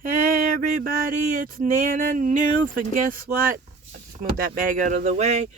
Hey everybody, it's Nanna Newf, and guess what? I just moved that bag out of the way.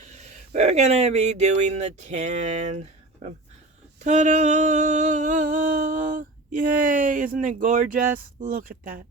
We're gonna be doing the tin from ta-da! Yay! Isn't it gorgeous? Look at that.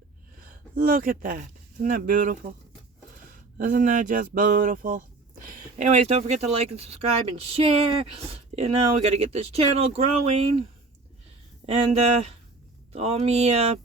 Look at that. Isn't that beautiful? Isn't that just beautiful? Anyways, don't forget to like and subscribe and share. You know, we gotta get this channel growing. And all me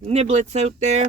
niblets out there,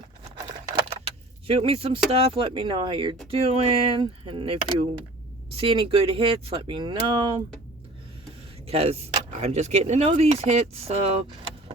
shoot me some stuff, let me know how you're doing, and if you see any good hits, let me know, because I'm just getting to know these hits. So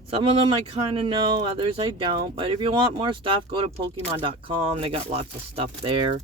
some of them I kind of know, others I don't. But if you want more stuff, go to Pokemon.com. They got lots of stuff there.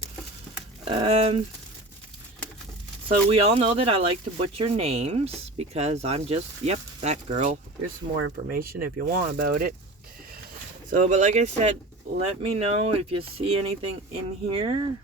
So we all know that I like to butcher names, because I'm just, yep, that girl. Here's some more information if you want about it. So, but like I said, let me know if you see anything in here,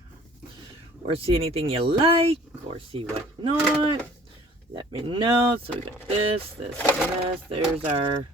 or see anything you like, or see what not. Let me know. So we got this, this, and this. There's our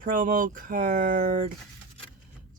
promo card.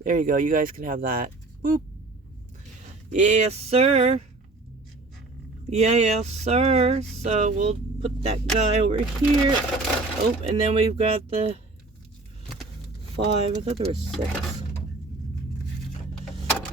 There you go. You guys can have that. Boop. Yes, sir. Yes, sir. So we'll put that guy over here. Oh, and then we've got the 5. I thought there was 6.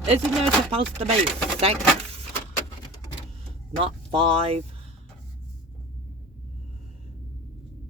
Isn't there supposed to be 6? Not 5.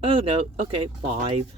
Oh no, okay, 5.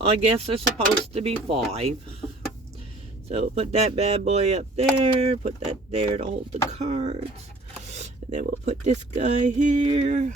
I guess they're supposed to be 5. So put that bad boy up there, put that there to hold the cards. And then we'll put this guy here.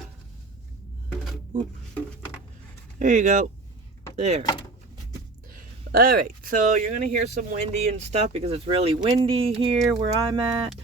Oop. There you go. There. Alright, so you're going to hear some windy and stuff because it's really windy here where I'm at.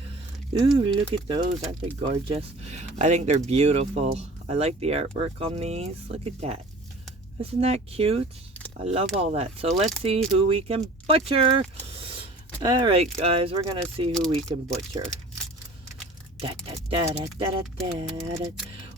Ooh, look at those. Aren't they gorgeous? I think they're beautiful. I like the artwork on these. Look at that. Isn't that cute? I love all that. So let's see who we can butcher. Alright, guys, we're going to see who we can butcher.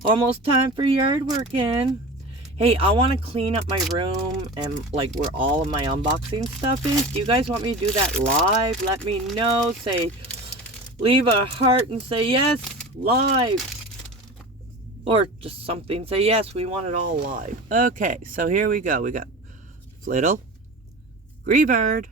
Almost time for yard working. Hey, I want to clean up my room and like where all of my unboxing stuff is. Do you guys want me to do that live? Let me know. Say, leave a heart and say yes, live. Or just something. Say yes, we want it all live. Okay, so here we go. We got Flittle, Greebird,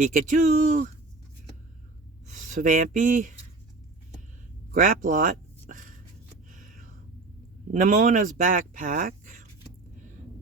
Pikachu, Svampy, Graplot, Nemona's backpack,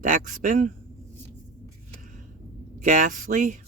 Daxpin, Ghastly,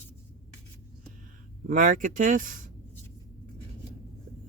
Marketus,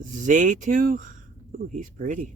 Zaytu. Ooh, he's pretty.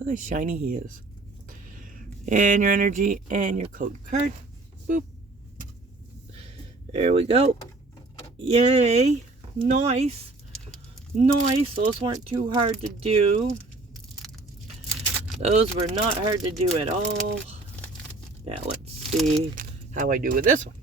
Look how shiny he is. And your energy and your code card. Boop. There we go. Yay. Nice. Nice. Those weren't too hard to do. Those were not hard to do at all. Now let's see how I do with this one.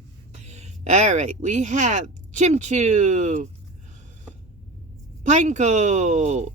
Alright, we have Chimchu, Pineco,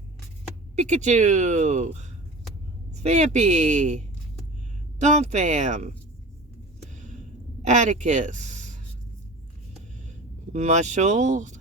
Pikachu, Svampy, Dompham, Atticus, Mushold,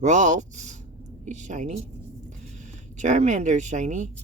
Ralts, he's shiny, Charmander's shiny,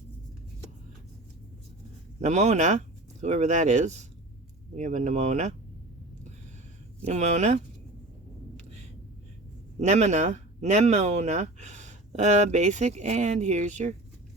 Nemona, whoever that is. We have a Nemona. Nemona, basic, and here's your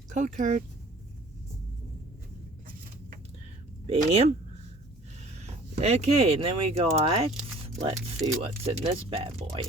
code card. Bam. Okay, and then we got, let's see what's in this bad boy.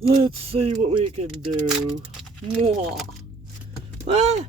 Let's see what we can do. Mwah. Ah,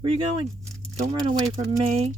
where you going? Don't run away from me.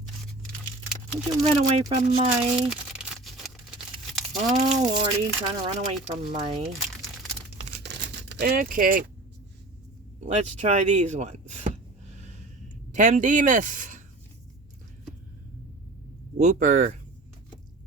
Don't you run away from me. Oh, Lordy, trying to run away from me. Okay. Let's try these ones. Temdemus. Whooper.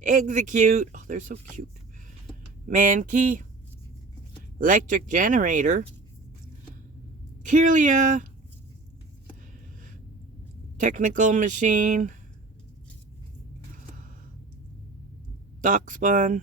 Execute. Oh, they're so cute. Mankey. Electric Generator. Kirlia. Technical Machine. Darkspawn,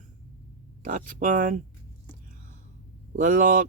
Lelok,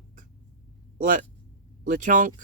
Lechonk,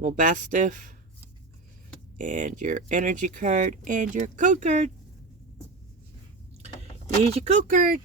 Mobastiff, and your energy card, and your code card. Here's your code card.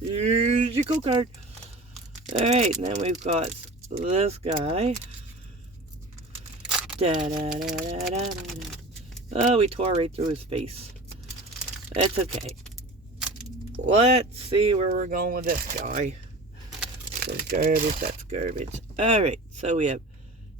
Here's your code card. Alright, and then we've got this guy. Oh, we tore right through his face. That's okay. Let's see where we're going with this guy. That's garbage, that's garbage. Alright, so we have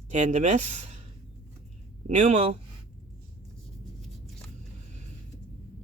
Tendemis, Numal,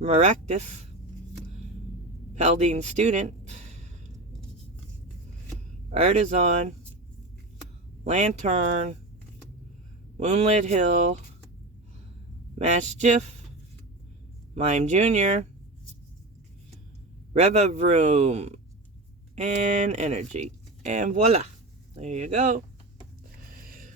Maractus, Paldean Student, Artisan, Lantern, Moonlit Hill, Maschiff, Mime Jr., Revavroom, and Energy. And voila. There you go.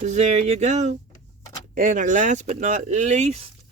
There you go. And our last but not least,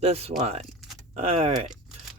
this one. Alright.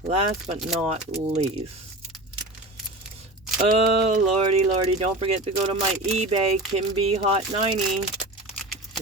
Last but not least. Oh, lordy, lordy. Don't forget to go to my eBay, Kimby Hot 90.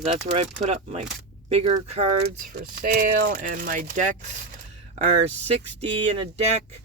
That's where I put up my bigger cards for sale. And my decks are 60 in a deck.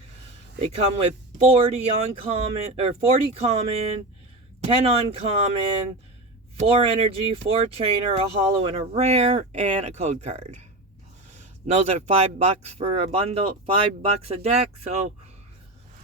They come with 40 uncommon, or 40 common, 10 uncommon, 4 energy, 4 trainer, a holo, and a rare, and a code card. And those are $5 for a bundle, $5 a deck. So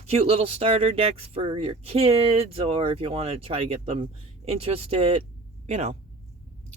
cute little starter decks for your kids, or if you want to try to get them interested, you know,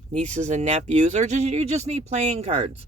nieces and nephews, or just you just need playing cards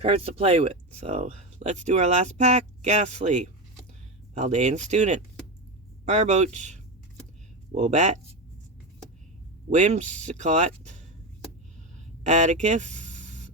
to play with. So let's do our last pack. Ghastly, Paldean Student, Barboach, Wobat, Whimsicott, Atticus,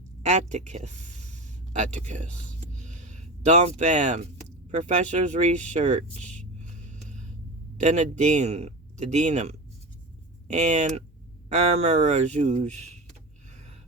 Domfam, Professor's Research, Dedinum, and Armorajouge.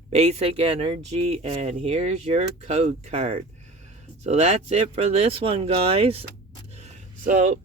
Basic energy, and here's your code card. So that's it for this one, guys. So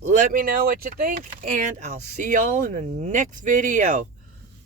let me know what you think, and I'll see y'all in the next video.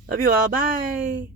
Love you all. Bye.